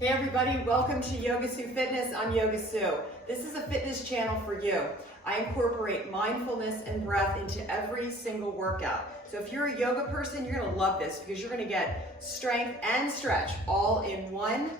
Hey everybody, welcome to Yogasu Fitness. I'm Yogasu. This is a fitness channel for you. I incorporate mindfulness and breath into every single workout. So if you're a yoga person, you're gonna love this because you're gonna get strength and stretch all in one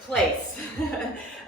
place.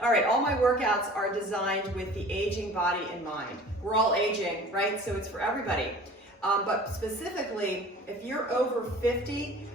All right, all my workouts are designed with the aging body in mind. We're all aging, right? So it's for everybody. But specifically, if you're over 50,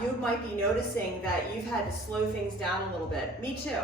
you might be noticing that you've had to slow things down a little bit. Me too.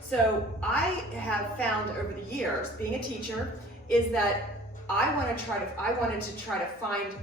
So I have found over the years, being a teacher, is that I wanted to try to find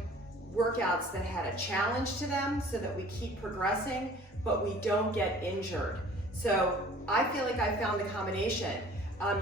workouts that had a challenge to them so that we keep progressing, but we don't get injured. So I feel like I found the combination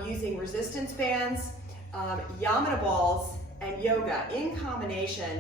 using resistance bands, Yamuna balls, and yoga in combination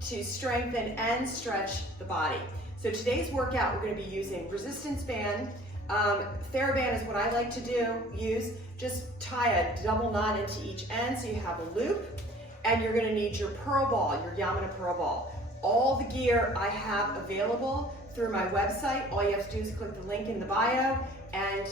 to strengthen and stretch the body. So today's workout, we're going to be using resistance band. TheraBand is what I like to use. Just tie a double knot into each end so you have a loop. And you're going to need your pearl ball, your Yamuna pearl ball. All the gear I have available through my website. All you have to do is click the link in the bio and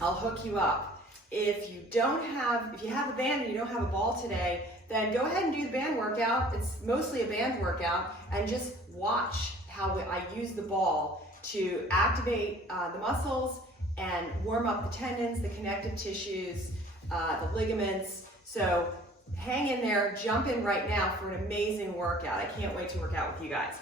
I'll hook you up. If you have a band and you don't have a ball today, then go ahead and do the band workout. It's mostly a band workout, and just watch how I use the ball to activate the muscles and warm up the tendons, the connective tissues, the ligaments. So hang in there, jump in right now for an amazing workout. I can't wait to work out with you guys.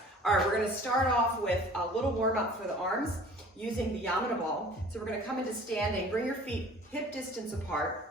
All right, we're gonna start off with a little warm up for the arms using the Yamuna ball. So we're gonna come into standing, bring your feet hip distance apart,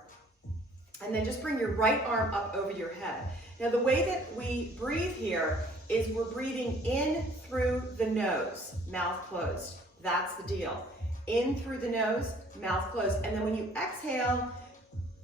and then just bring your right arm up over your head. Now the way that we breathe here is we're breathing in through the nose, mouth closed. That's the deal. In through the nose, mouth closed. And then when you exhale,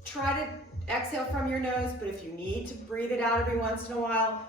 try to exhale from your nose, but if you need to breathe it out every once in a while,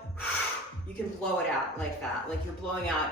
you can blow it out like that, like you're blowing out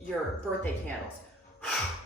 your birthday candles,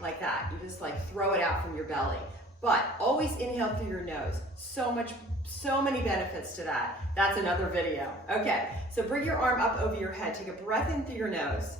like that. You just like throw it out from your belly. But always inhale through your nose. So many benefits to that. That's another video. Okay, so bring your arm up over your head. Take a breath in through your nose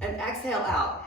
and exhale out.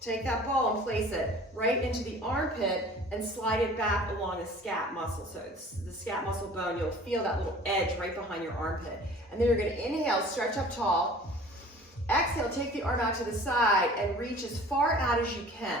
Take that ball and place it right into the armpit and slide it back along the scap muscle. So it's the scap muscle bone, you'll feel that little edge right behind your armpit. And then you're gonna inhale, stretch up tall. Exhale, take the arm out to the side and reach as far out as you can,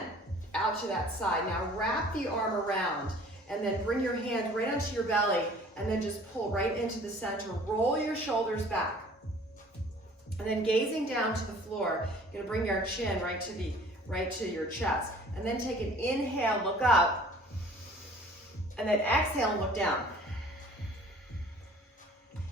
out to that side. Now wrap the arm around and then bring your hand right onto your belly and then just pull right into the center. Roll your shoulders back. And then gazing down to the floor, you're gonna bring your chin right to your chest. And then take an inhale, look up, and then exhale and look down.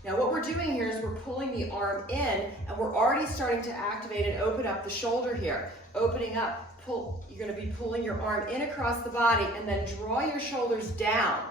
Now what we're doing here is we're pulling the arm in and we're already starting to activate and open up the shoulder here. Opening up, you're gonna be pulling your arm in across the body and then draw your shoulders down.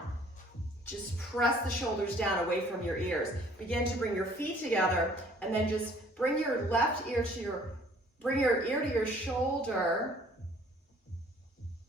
Just press the shoulders down away from your ears. Begin to bring your feet together and then just bring your left ear to your shoulder.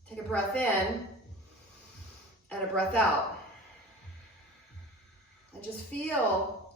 Take a breath in and a breath out. And just feel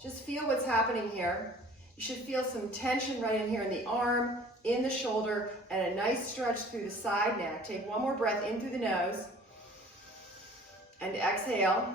what's happening here. You should feel some tension right in here in the arm, in the shoulder, and a nice stretch through the side neck. Take one more breath in through the nose and exhale.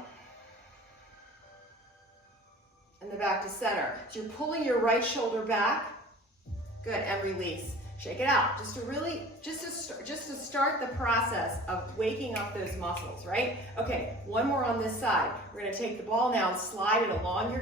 And then back to center. So you're pulling your right shoulder back. Good, and release. Shake it out, just to start the process of waking up those muscles, right? Okay, one more on this side. We're gonna take the ball now and slide it along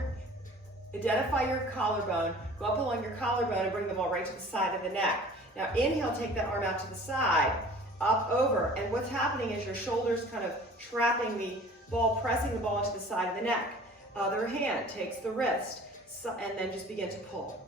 identify your collarbone, go up along your collarbone and bring the ball right to the side of the neck. Now inhale, take that arm out to the side, up, over, and what's happening is your shoulders kind of trapping the ball, pressing the ball into the side of the neck. Other hand takes the wrist, and then just begin to pull.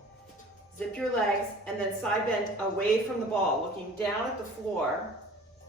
Zip your legs and then side bend away from the ball, looking down at the floor.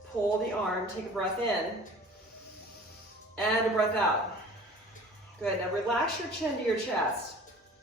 Pull the arm, take a breath in and a breath out. Good, now relax your chin to your chest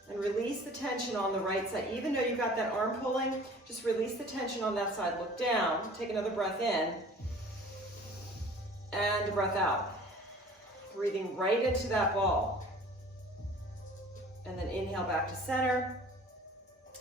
and release the tension on the right side. Even though you've got that arm pulling, just release the tension on that side. Look down, take another breath in and a breath out. Breathing right into that ball. And then inhale back to center.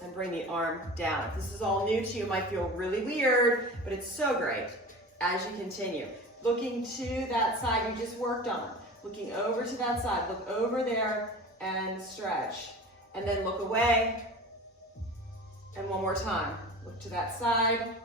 and bring the arm down. If this is all new to you, it might feel really weird, but it's so great as you continue. Looking to that side you just worked on. Looking over to that side. Look over there and stretch. And then look away. And one more time. Look to that side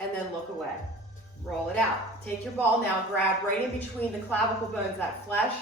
and then look away. Roll it out. Take your ball now, grab right in between the clavicle bones, that flesh.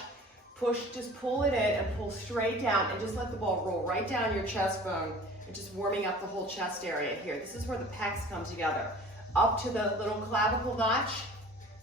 Push, just pull it in and pull straight down and just let the ball roll right down your chest bone and just warming up the whole chest area here. This is where the pecs come together. Up to the little clavicle notch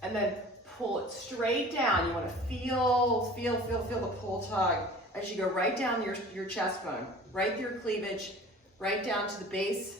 and then pull it straight down. You want to feel the pull tug as you go right down your chest bone, right through your cleavage, right down to the base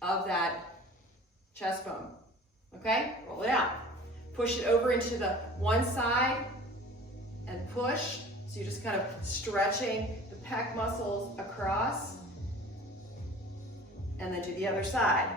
of that chest bone. Okay? Roll it out. Push it over into the one side and push. So you're just kind of stretching the pec muscles across. And then do the other side.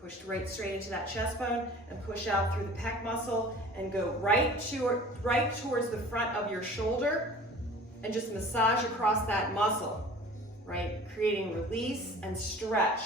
Push straight into that chest bone and push out through the pec muscle and go right towards the front of your shoulder and just massage across that muscle, right? Creating release and stretch.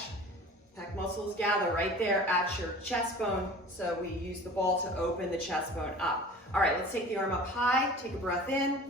Pec muscles gather right there at your chest bone, so we use the ball to open the chest bone up. All right, let's take the arm up high, take a breath in.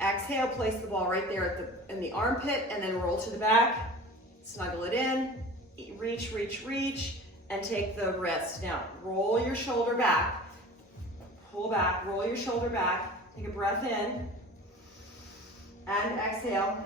Exhale, place the ball right there in the armpit and then roll to the back. Snuggle it in. Reach, and take the wrist. Now, roll your shoulder back. Pull back, roll your shoulder back. Take a breath in. And exhale.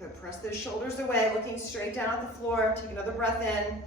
Good, press those shoulders away, looking straight down at the floor. Take another breath in.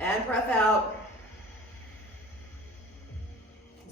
And breath out.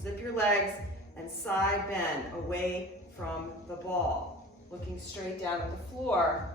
Zip your legs and side bend away from the ball. Looking straight down at the floor.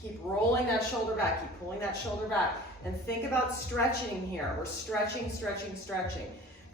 Keep rolling that shoulder back, keep pulling that shoulder back. And think about stretching here. We're stretching.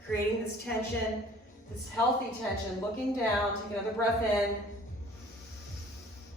Creating this tension, this healthy tension, looking down, take another breath in.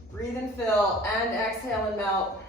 Breathe and fill, and exhale and melt.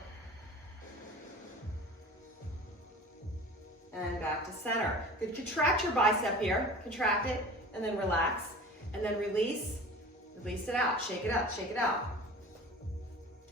And back to center. Good, contract your bicep here, contract it, and then relax. And then release it out, shake it out.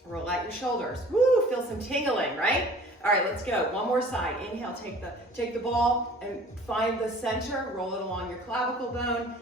Roll out your shoulders. Woo, feel some tingling, right? All right, let's go. One more side. Inhale, take the ball and find the center. Roll it along your clavicle bone,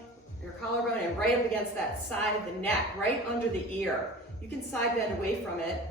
your collarbone, and right up against that side of the neck, right under the ear. You can side bend away from it,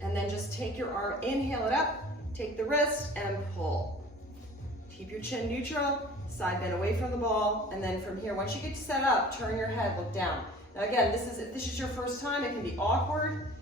and then just take your arm, inhale it up, take the wrist, and pull. Keep your chin neutral, side bend away from the ball, and then from here, once you get set up, turn your head, look down. Now again, if this is your first time, it can be awkward.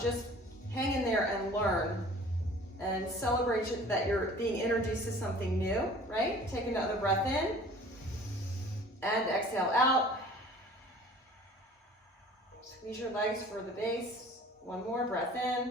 Just hang in there and learn and celebrate that you're being introduced to something new, right? Take another breath in and exhale out. Squeeze your legs for the base. One more breath in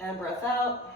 and breath out.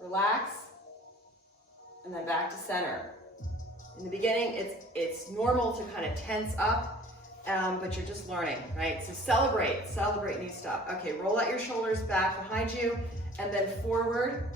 Relax and then back to center. In the beginning, it's normal to kind of tense up. But you're just learning, right? So celebrate new stuff. Okay, roll out your shoulders back behind you and then forward.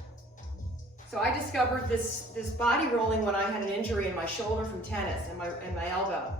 So I discovered this body rolling when I had an injury in my shoulder from tennis and my elbow.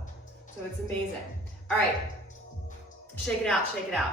So it's amazing. All right, shake it out.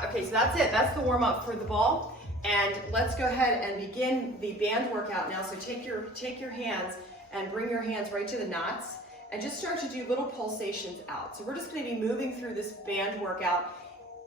Okay, so that's it. That's the warm up for the ball. And let's go ahead and begin the band workout now. So take your hands and bring your hands right to the knots. And just start to do little pulsations out. So we're just going to be moving through this band workout.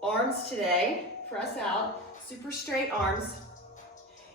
Arms today, press out, super straight arms.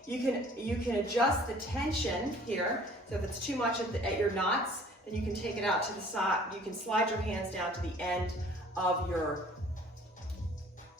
You can adjust the tension here. So if it's too much at your knots, then you can take it out to the side. You can slide your hands down to the end of your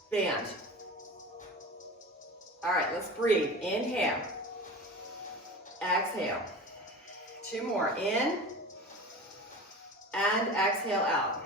band. All right, let's breathe. Inhale, exhale. Two more, in. And exhale out.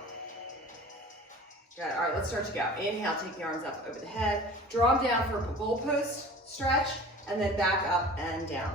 Good. All right, let's start to go. Inhale, take the arms up over the head. Draw them down for a goalpost stretch, and then back up and down.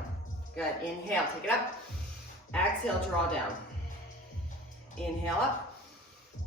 Good. Inhale, take it up. Exhale, draw down. Inhale up.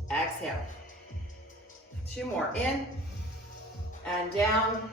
Exhale. Two more. In and down.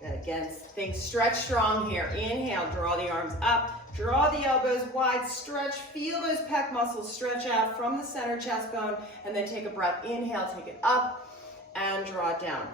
Good, again, think stretch strong here. Inhale, draw the arms up, draw the elbows wide, stretch, feel those pec muscles stretch out from the center chest bone, and then take a breath. Inhale, take it up, and draw it down.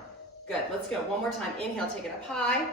Good, let's go. One more time. Inhale, take it up high.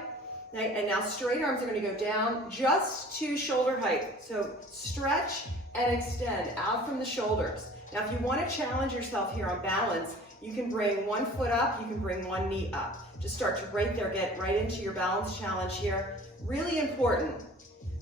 And now straight arms are going to go down just to shoulder height. So stretch and extend out from the shoulders. Now if you want to challenge yourself here on balance, you can bring one foot up, you can bring one knee up. Just start to right there, get right into your balance challenge here. Really important,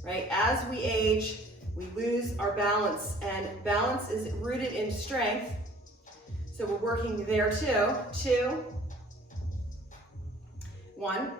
right? As we age, we lose our balance, and balance is rooted in strength. So we're working there too. 2, 1.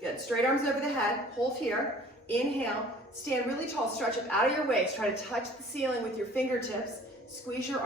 Good, straight arms over the head, hold here. Inhale, stand really tall, stretch up out of your waist. Try to touch the ceiling with your fingertips. Squeeze your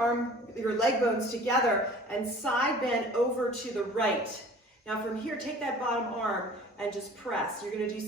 leg bones together and side bend over to the right. Now from here, take that bottom arm and just press. You're gonna do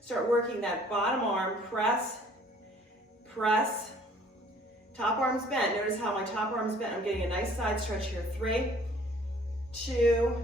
start working that bottom arm, press, press. Top arm's bent. Notice how my top arm's bent. I'm getting a nice side stretch here. 3, 2,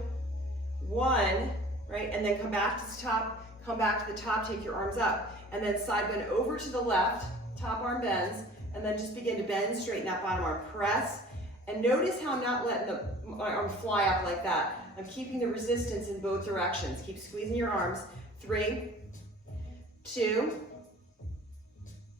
1, right? And then come back to the top, take your arms up. And then side bend over to the left, top arm bends, and then just begin to bend, straighten that bottom arm, press. And notice how I'm not letting my arm fly up like that. I'm keeping the resistance in both directions. Keep squeezing your arms. 3, 2,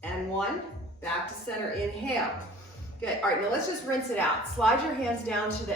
and 1. Back to center, inhale. Good, all right, now let's just rinse it out. Slide your hands down to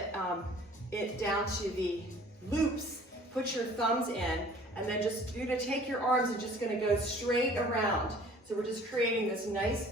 the loops. Put your thumbs in, and then you're gonna take your arms and just gonna go straight around. So we're just creating this nice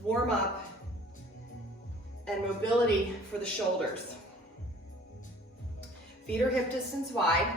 warm up and mobility for the shoulders. Feet are hip distance wide.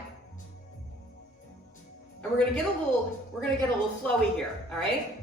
And we're gonna get a little flowy here, all right?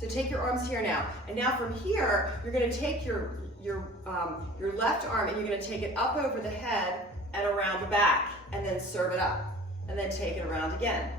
So take your arms here now. And now from here, you're gonna take your left arm and you're gonna take it up over the head and around the back, and then serve it up. And then take it around again,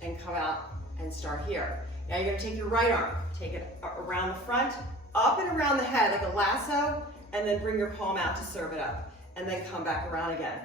and come out and start here. Now you're gonna take your right arm, take it around the front, up and around the head like a lasso, and then bring your palm out to serve it up. And then come back around again.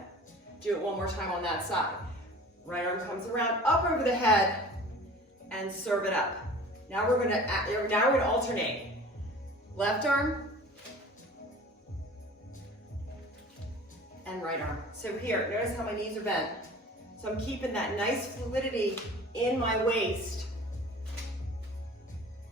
Do it one more time on that side. Right arm comes around, up over the head, and serve it up. Now we're gonna alternate. Left arm, and right arm. So here, notice how my knees are bent. So I'm keeping that nice fluidity in my waist,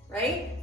right?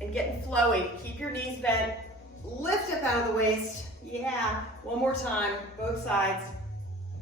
And getting flowy. Keep your knees bent. Lift up out of the waist. Yeah, one more time, both sides.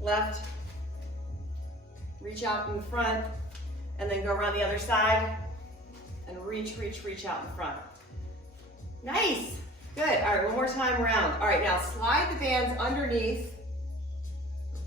Left, reach out in the front, and then go around the other side, and reach out in front. Nice, good. All right, one more time around. All right, now slide the bands underneath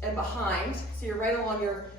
and behind, so you're right along your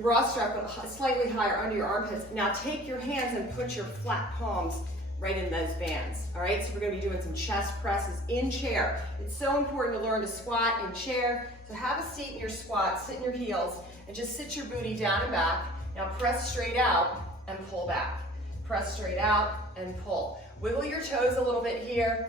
bra strap, but slightly higher under your armpits. Now take your hands and put your flat palms right in those bands, all right? So we're gonna be doing some chest presses in chair. It's so important to learn to squat in chair. So have a seat in your squat, sit in your heels, and just sit your booty down and back. Now press straight out and pull back. Press straight out and pull. Wiggle your toes a little bit here.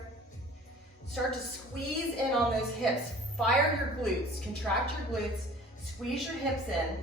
Start to squeeze in on those hips. Fire your glutes, contract your glutes, squeeze your hips in.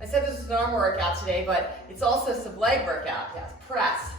I said this was an arm workout today, but it's also some leg workout. Yes, press.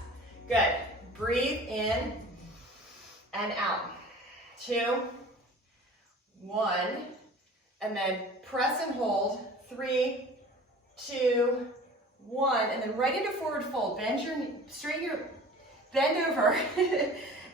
Good. Breathe in and out. 2, 1, and then press and hold. 3, 2, 1, and then right into forward fold. Bend over,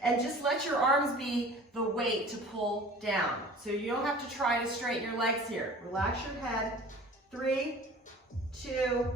and just let your arms be the weight to pull down. So you don't have to try to straighten your legs here. Relax your head. 3, 2,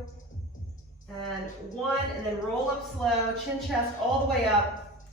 and 1, and then roll up slow, chin chest all the way up.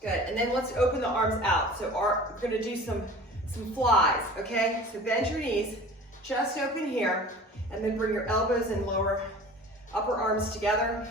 Good, and then let's open the arms out. So we're gonna do some flies, okay? So bend your knees, chest open here, and then bring your elbows and upper arms together.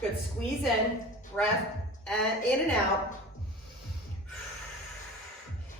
Good, squeeze in, breath, and in and out.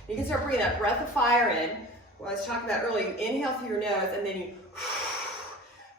You can start bringing that breath of fire in. What I was talking about earlier, you inhale through your nose, and then you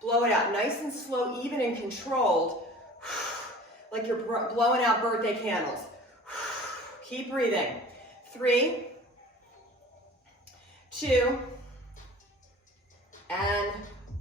blow it out nice and slow, even and controlled, like you're blowing out birthday candles. Keep breathing. 3, 2, and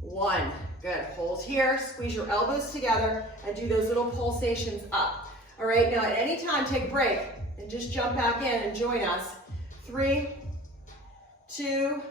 1. Good. Hold here, squeeze your elbows together, and do those little pulsations up. All right, now at any time, take a break and just jump back in and join us. 3, 2,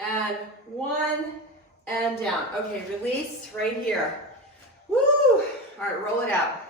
and 1, and down. Okay, release right here. Woo! All right, roll it out.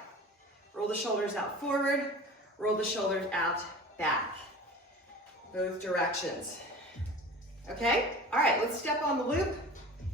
Roll the shoulders out forward, roll the shoulders out back. Both directions. Okay? All right, let's step on the loop.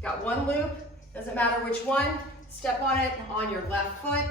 Got one loop, doesn't matter which one. Step on it on your left foot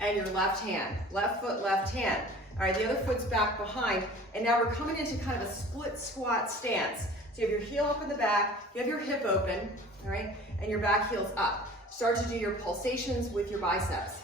and your left hand. Left foot, left hand. All right, the other foot's back behind. And now we're coming into kind of a split squat stance. So you have your heel up in the back, you have your hip open, all right, and your back heel's up. Start to do your pulsations with your biceps.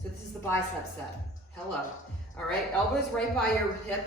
So this is the bicep set. Hello. All right, elbows right by your hip.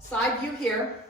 Side view here,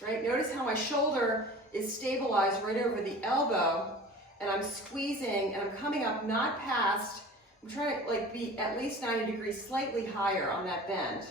right? Notice how my shoulder is stabilized right over the elbow, and I'm squeezing, and I'm coming up not past, I'm trying to like be at least 90 degrees, slightly higher on that bend.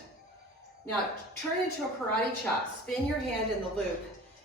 Now, turn it into a karate chop. Spin your hand in the loop.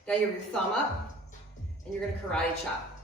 Now you have your thumb up, and you're gonna karate chop,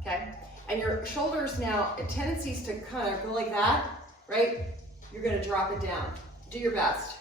okay? And your shoulders now, tendencies to kind of go like that, right? You're gonna drop it down. Do your best.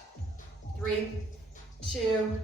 3, 2,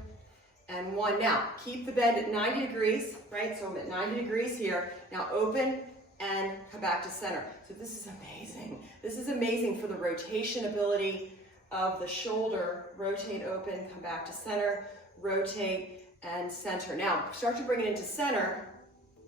and 1. Now, keep the bend at 90 degrees, right? So I'm at 90 degrees here. Now open and come back to center. So this is amazing. This is amazing for the rotation ability of the shoulder. Rotate, open, come back to center, rotate, and center. Now, start to bring it into center,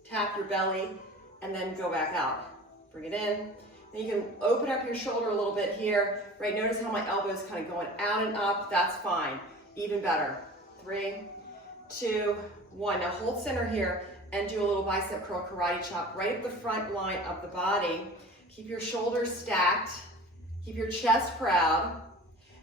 tap your belly, and then go back out. Bring it in. Then you can open up your shoulder a little bit here, right? Notice how my elbow is kind of going out and up. That's fine. Even better. 3, 2, 1. Now hold center here and do a little bicep curl karate chop right at the front line of the body. Keep your shoulders stacked. Keep your chest proud.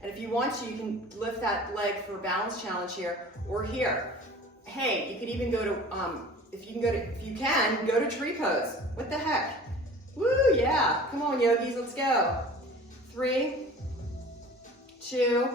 And if you want to, you can lift that leg for a balance challenge here or here. Hey, you could even go to, if you can, go to tree pose. What the heck? Woo, yeah. Come on, yogis, let's go. 3, 2,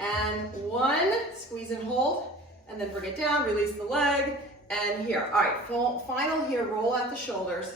and 1. Squeeze and hold, and then bring it down, release the leg, and here. All right, final here, roll out the shoulders.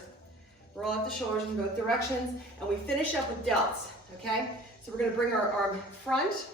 Roll out the shoulders in both directions, and we finish up with delts, okay? So we're gonna bring our arm front,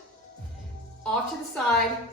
off to the side,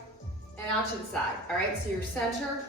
and out to the side, all right? So your center,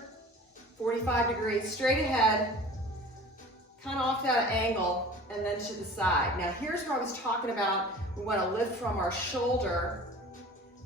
45 degrees, straight ahead, kind of off that angle, and then to the side. Now here's where I was talking about, we wanna lift from our shoulder,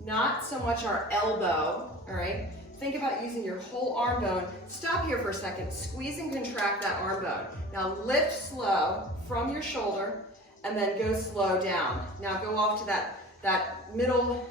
not so much our elbow, all right? Think about using your whole arm bone. Stop here for a second, squeeze and contract that arm bone. Now lift slow from your shoulder, and then go slow down. Now go off to that middle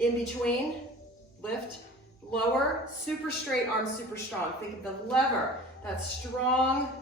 in between, lift, lower, super straight arm, super strong. Think of the lever, that strong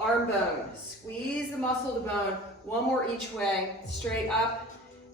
arm bone. Squeeze the muscle of the bone, one more each way, straight up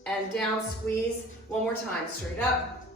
and down, squeeze. One more time, straight up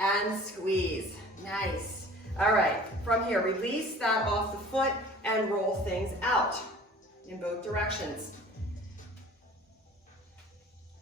and squeeze. Nice. All right, from here, release that off the foot and roll things out in both directions.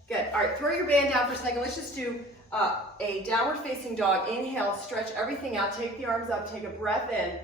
Good. All right, throw your band down for a second. Let's just do a downward facing dog. Inhale, stretch everything out. Take the arms up, take a breath in.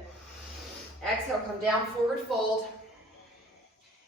Exhale, come down, forward fold.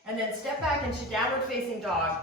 And then step back into downward facing dog.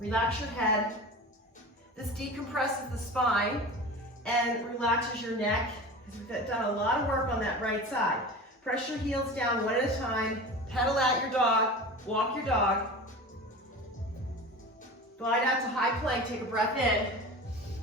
Relax your head. This decompresses the spine and relaxes your neck, because we've done a lot of work on that right side. Press your heels down one at a time. Pedal out your dog. Walk your dog. Glide out to high plank, take a breath in,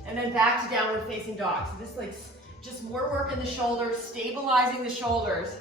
and then back to downward facing dog. So this like just more work in the shoulders, stabilizing the shoulders.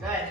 Good.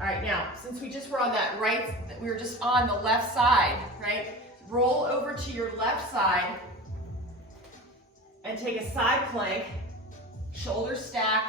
All right, now, since we just were on that right, we were just on the left side, right? Roll over to your left side and take a side plank, shoulder stack,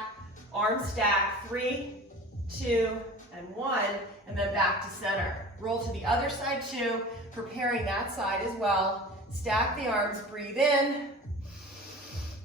arm stack, 3, 2, and 1, and then back to center. Roll to the other side too, preparing that side as well. Stack the arms, breathe in,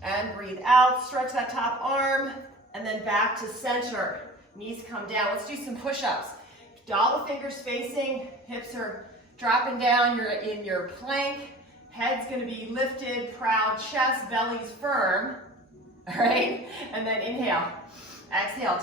and breathe out. Stretch that top arm, and then back to center. Knees come down. Let's do some push-ups. Dollar fingers facing, hips are dropping down. You're in your plank, Head's gonna be lifted, proud, chest, belly's firm. All right, and then inhale. Exhale,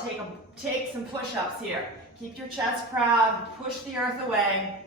take some push-ups here. Keep your chest proud, push the earth away.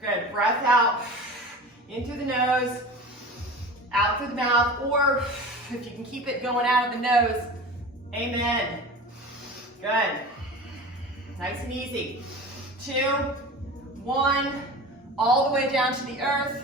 Good, breath out, in through the nose, out through the mouth, or if you can keep it going out of the nose, amen. Good, nice and easy. 2, 1, all the way down to the earth.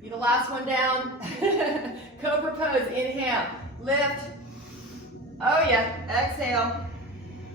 Be the last one down. Cobra pose, inhale, lift. Oh yeah, exhale.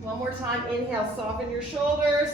One more time, inhale, soften your shoulders.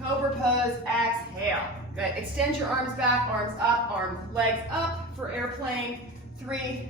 Cobra pose, exhale. Good, extend your arms back, arms up, legs up for airplane. 3,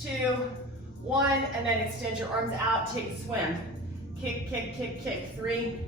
2, 1, and then extend your arms out, take a swim. Kick, kick, kick, kick. 3,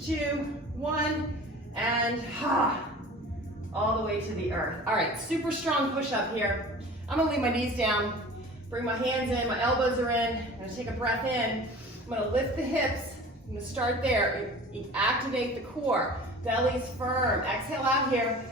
2, 1, and all the way to the earth. All right, super strong push-up here. I'm gonna leave my knees down, bring my hands in, my elbows are in. I'm gonna take a breath in. I'm gonna lift the hips. I'm gonna start there. Activate the core. Belly's firm. Exhale out here.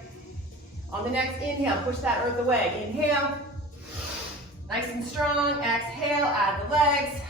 On the next inhale, push that earth away. Inhale. Nice and strong. Exhale, add the legs.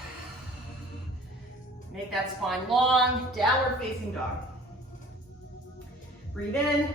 Make that spine long. Downward facing dog. Breathe in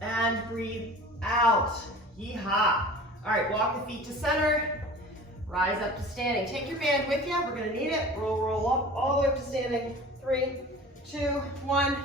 and breathe out. Yeehaw. All right, walk the feet to center. Rise up to standing. Take your band with you. We're gonna need it. Roll, roll up, all the way up to standing. 3, 2, 1.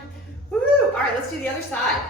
Woo! All right, let's do the other side.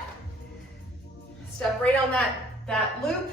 Step right on that loop,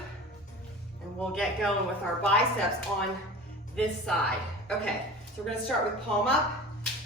and we'll get going with our biceps on this side. Okay, so we're gonna start with palm up.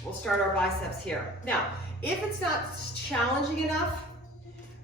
We'll start our biceps here. Now, if it's not challenging enough,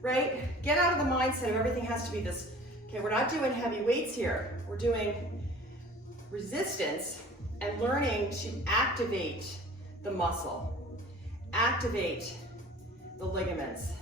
right, get out of the mindset of everything has to be this. Okay, we're not doing heavy weights here. We're doing resistance and learning to activate the muscle, activate the ligaments,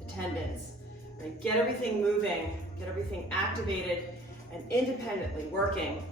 the tendons, right? Get everything moving, get everything activated and independently working.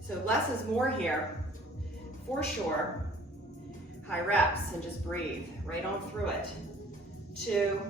So less is more here, for sure. High reps and just breathe right on through it. 2,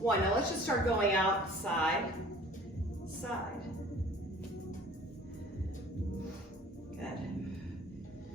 1. Now let's just start going out side, side.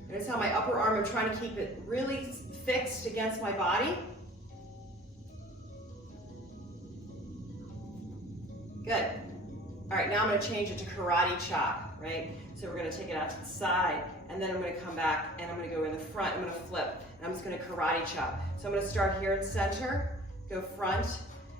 Notice how my upper arm, I'm trying to keep it really fixed against my body. Good. All right, now I'm going to change it to karate chop, right? So we're going to take it out to the side, and then I'm going to come back, and I'm going to go in the front. I'm going to flip, and I'm just going to karate chop. So I'm going to start here in center, go front,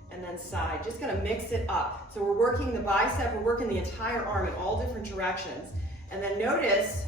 and then side. Just going to mix it up. So we're working the bicep, we're working the entire arm in all different directions. And then notice,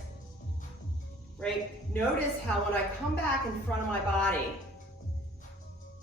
right? Notice how when I come back in front of my body,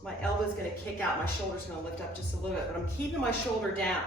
my elbow's gonna kick out, my shoulder's gonna lift up just a little bit, but I'm keeping my shoulder down.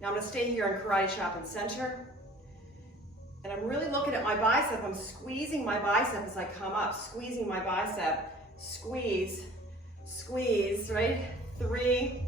Now I'm gonna stay here in karate chop in center, and I'm really looking at my bicep. I'm squeezing my bicep as I come up, squeezing my bicep, squeeze, squeeze, right? 3,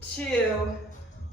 2,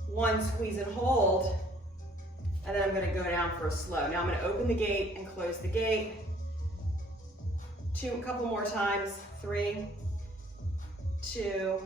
1, squeeze and hold, and then I'm gonna go down for a slow. Now I'm gonna open the gate and close the gate. A couple more times. 3, 2,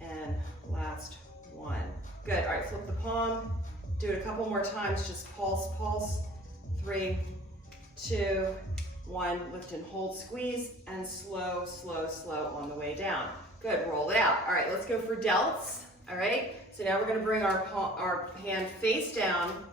and last 1. Good, all right, flip the palm. Do it a couple more times, just pulse, pulse. 3, 2, 1, lift and hold, squeeze, and slow, slow, slow on the way down. Good, roll it out. All right, let's go for delts, all right? So now we're gonna bring our hand face down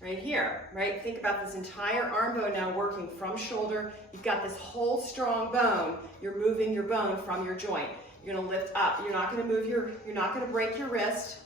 right here, right? Think about this entire arm bone now working from shoulder. You've got this whole strong bone. You're moving your bone from your joint. You're gonna lift up. You're not gonna you're not gonna break your wrist,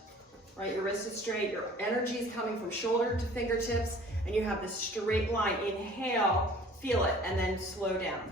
right? Your wrist is straight. Your energy is coming from shoulder to fingertips, and you have this straight line. Inhale, feel it, and then slow down.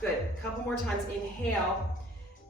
Good, a couple more times. Inhale,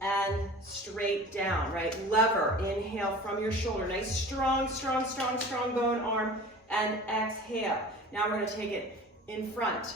and straight down, right? Lever, inhale from your shoulder. Nice, strong, strong, strong, strong bone arm, and exhale. Now we're gonna take it in front,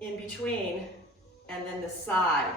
in between, and then the side.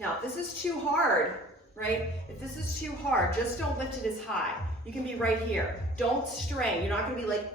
Now, if this is too hard, right? If this is too hard, just don't lift it as high. You can be right here. Don't strain. You're not gonna be like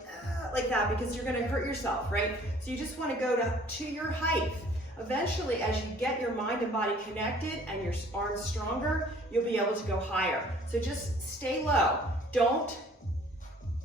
that because you're gonna hurt yourself, right? So you just wanna go to your height eventually, as you get your mind and body connected and your arms stronger, you'll be able to go higher. So just stay low. Don't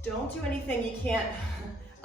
do anything you can't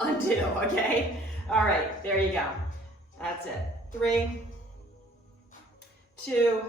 undo, okay? All right, there you go. That's it. 3, 2,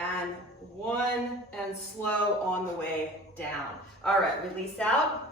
and 1, and slow on the way down. All right, release out.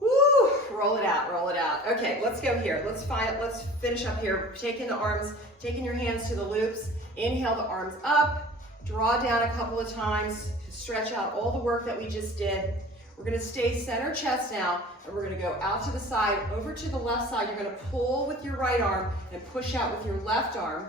Woo, roll it out, roll it out. Okay, let's go here. Let's finish up here. Taking the arms, taking your hands to the loops. Inhale the arms up, draw down a couple of times, stretch out all the work that we just did. We're gonna stay center chest now, and we're gonna go out to the side, over to the left side. You're gonna pull with your right arm and push out with your left arm.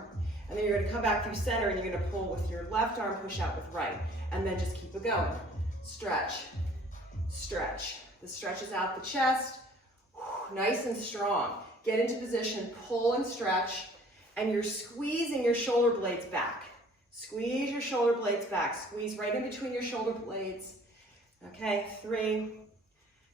And then you're gonna come back through center and you're gonna pull with your left arm, push out with right. And then just keep it going. Stretch, stretch. This stretches out the chest, nice and strong. Get into position, pull and stretch, and you're squeezing your shoulder blades back. Squeeze your shoulder blades back. Squeeze right in between your shoulder blades. Okay, 3,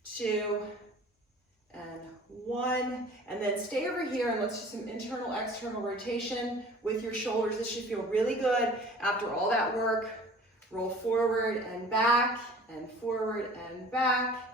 2, and 1. And then stay over here and let's do some internal, external rotation with your shoulders. This should feel really good after all that work. Roll forward and back, and forward and back.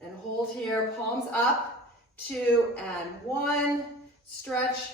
And hold here, palms up, 2 and 1. Stretch,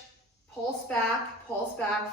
pulse back,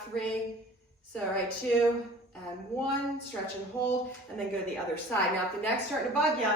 3. So, right, 2 and 1. Stretch and hold, and then go to the other side. Now, if the neck's starting to bug you,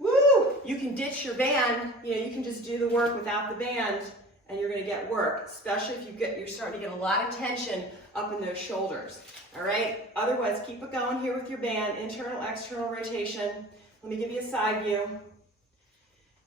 woo, you can ditch your band. You know, you can just do the work without the band, and you're gonna get work, especially if you're starting to get a lot of tension up in those shoulders. All right, otherwise, keep it going here with your band, internal, external rotation. Let me give you a side view.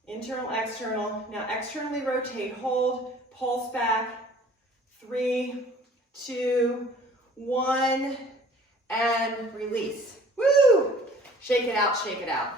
Internal, external. Now externally rotate, hold, pulse back. 3, 2, 1, and release. Woo! Shake it out, shake it out.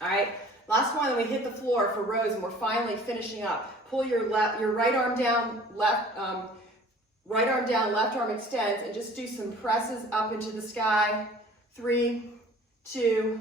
All right, last one, and we hit the floor for rows, and we're finally finishing up. Pull your right arm down, left arm extends, and just do some presses up into the sky. 3, 2,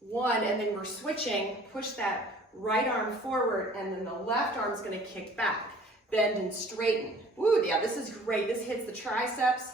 1, and then we're switching. Push that right arm forward, and then the left arm is going to kick back. Bend and straighten. Woo, yeah, this is great. This hits the triceps.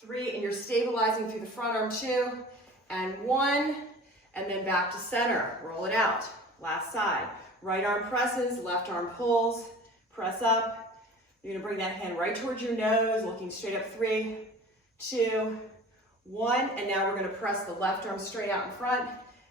3, and you're stabilizing through the front arm. 2, and 1, and then back to center. Roll it out. Last side. Right arm presses, left arm pulls. Press up. You're going to bring that hand right towards your nose, looking straight up. 3, 2, 1, and now we're going to press the left arm straight out in front,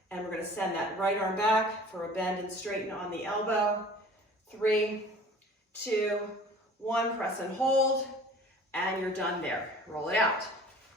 and we're going to send that right arm back for a bend and straighten on the elbow. 3, 2, 1, press and hold, and you're done there. Roll it out.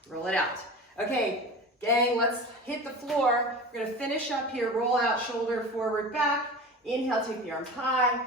Roll it out. Okay, gang, let's hit the floor. We're going to finish up here. Roll out, shoulder forward, back. Inhale, take the arms high.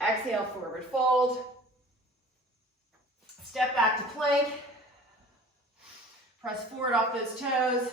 Exhale, forward fold. Step back to plank. Press forward off those toes.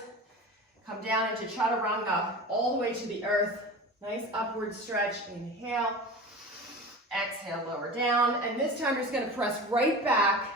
Come down into chaturanga, all the way to the earth. Nice upward stretch. Inhale. Exhale, lower down. And this time you're just going to press right back.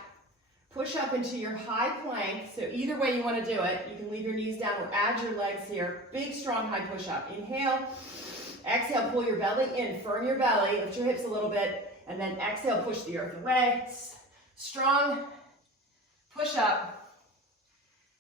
Push up into your high plank. So either way you want to do it, you can leave your knees down or add your legs here. Big, strong, high push up. Inhale. Exhale, pull your belly in. Firm your belly. Lift your hips a little bit. And then exhale, push the earth away. Strong. Push up.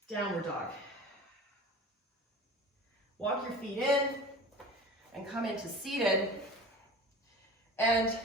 Downward dog. Walk your feet in and come into seated. And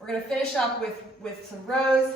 we're going to finish up with some rows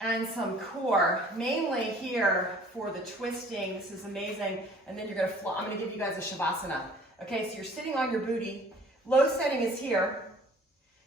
and some core, mainly here for the twisting. This is amazing. And then you're going to I'm going to give you guys a shavasana. Okay, so you're sitting on your booty. Low setting is here.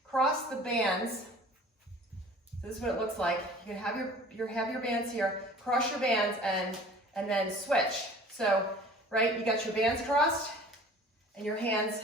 Cross the bands. This is what it looks like. You can have your bands here. Cross your bands and then switch. So, right, you got your bands crossed and your hands,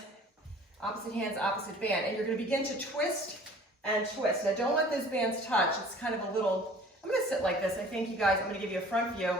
opposite band. And you're going to begin to twist and twist. Now, don't let those bands touch. It's kind of a little, I'm going to sit like this. I think you guys, I'm going to give you a front view,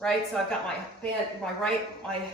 right? So I've got my band, my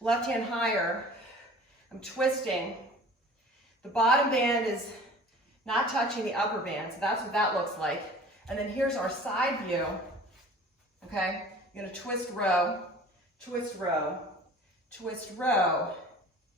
left hand higher. I'm twisting. The bottom band is not touching the upper band. So that's what that looks like. And then here's our side view. Okay, you're going to twist row, twist row, twist row,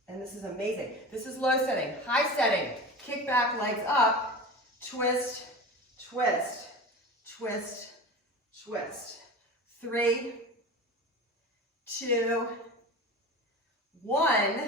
and this is amazing. This is low setting. High setting, kick back, legs up, twist, twist, twist, twist. 3, 2, 1,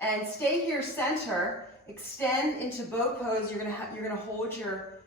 and stay here center. Extend into boat pose. You're gonna hold your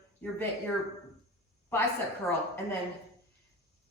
bicep curl, and then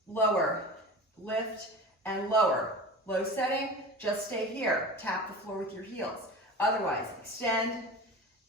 lower, lift, and lower. Low setting, just stay here. Tap the floor with your heels. Otherwise, extend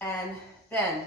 and bend.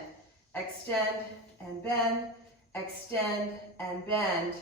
Extend and bend. Extend and bend.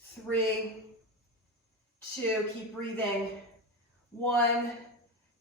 3, 2, keep breathing. 1,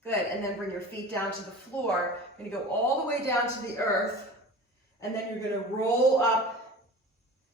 good. And then bring your feet down to the floor. You're gonna go all the way down to the earth, and then you're gonna roll up.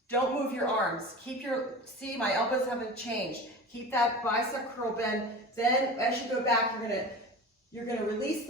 Don't move your arms. Keep see, my elbows haven't changed. Keep that bicep curl bend. Then as you go back, you're gonna release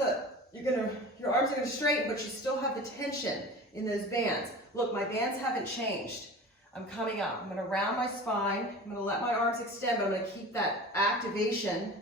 your arms are gonna straighten, but you still have the tension in those bands. Look, my bands haven't changed. I'm coming up. I'm gonna round my spine. I'm gonna let my arms extend, but I'm gonna keep that activation.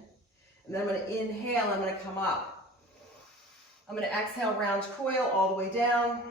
And then I'm gonna inhale, I'm gonna come up. I'm gonna exhale, round coil all the way down.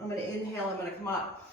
I'm gonna inhale, I'm gonna come up.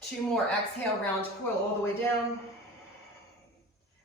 2 more, exhale, round coil all the way down.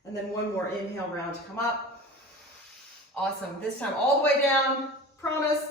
And then 1 more, inhale, round, come up. Awesome, this time all the way down, promise.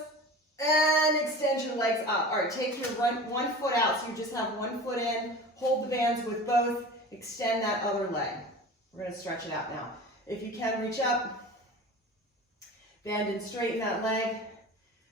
And extend your legs up. All right, take your one foot out, so you just have 1 foot in. Hold the bands with both. Extend that other leg. We're gonna stretch it out now. If you can, reach up. Bend and straighten that leg.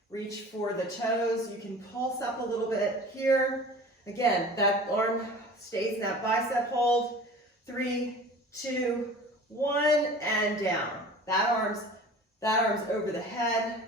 Reach for the toes. You can pulse up a little bit here. Again, that arm stays in that bicep hold. 3, 2, 1, and down. That arm's over the head,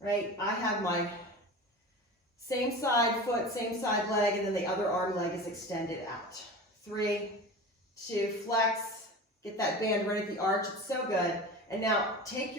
right? I have my same side foot, same side leg, and then the other arm leg is extended out. 3, 2, flex. Get that band right at the arch. It's so good. And now take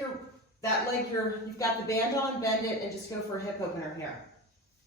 that leg you've got the band on, bend it, and just go for a hip opener here.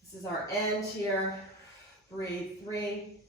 This is our end here. Breathe. 3,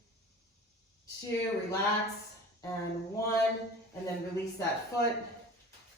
2, relax, and 1, and then release that foot.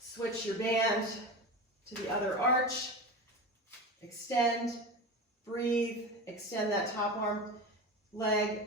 Switch your band to the other arch. Extend, breathe, extend that top arm, leg,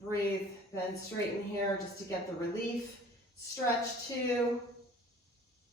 breathe, bend straighten here just to get the relief. Stretch 2,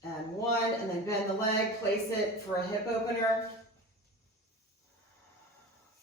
and 1, and then bend the leg, place it for a hip opener.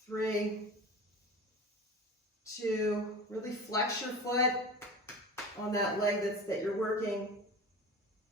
3, 2, really flex your foot on that leg that you're working.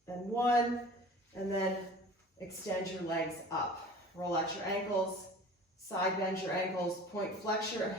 And 1, and then extend your legs up. Roll out your ankles, side bend your ankles, point flex your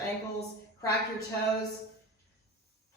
ankles, crack your toes,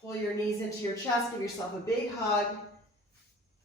pull your knees into your chest, give yourself a big hug.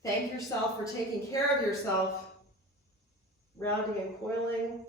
Thank yourself for taking care of yourself. Rounding and coiling.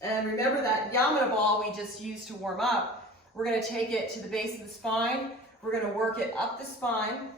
And remember that Yamuna ball we just used to warm up. We're going to take it to the base of the spine. We're going to work it up the spine.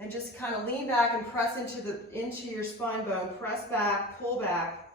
And just kind of lean back and press into your spine bone. Press back, pull back.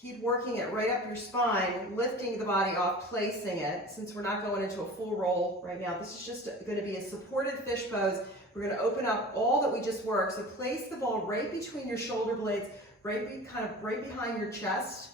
Keep working it right up your spine, lifting the body off, placing it. Since we're not going into a full roll right now, this is just going to be a supported fish pose. We're going to open up all that we just worked. So place the ball right between your shoulder blades, kind of right behind your chest.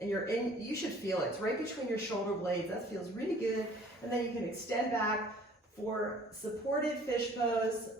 And you should feel it. It's right between your shoulder blades. That feels really good. And then you can extend back for supported fish pose.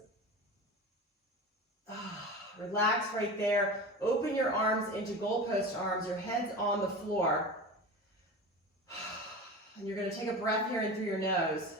Relax right there. Open your arms into goalpost arms. Your head's on the floor. And you're going to take a breath here in through your nose.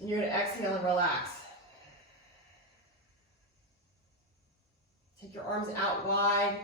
And you're going to exhale and relax. Take your arms out wide.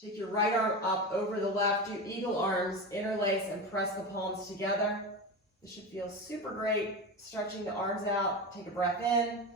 Take your right arm up over the left. Do eagle arms, interlace, and press the palms together. This should feel super great. Stretching the arms out. Take a breath in.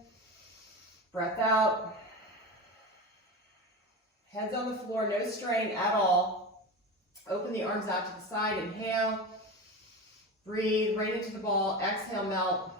Breath out. Heads on the floor, no strain at all. Open the arms out to the side. Inhale. Breathe right into the ball. Exhale, melt.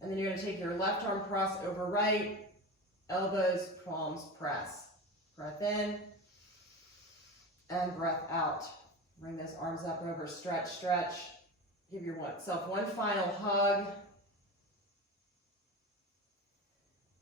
And then you're going to take your left arm cross over right. Elbows, palms, press. Breath in. And breath out. Bring those arms up over, stretch, stretch. Give yourself one final hug.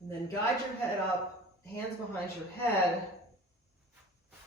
And then guide your head up. hands behind your head.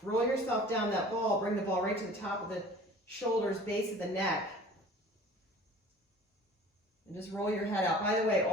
Roll yourself down that ball. Bring the ball right to the top of the shoulders, base of the neck. And just roll your head out. By the way,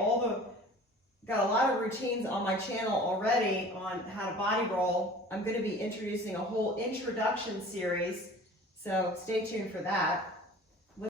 got a lot of routines on my channel already on how to body roll. I'm going to be introducing a whole introduction series, so stay tuned for that.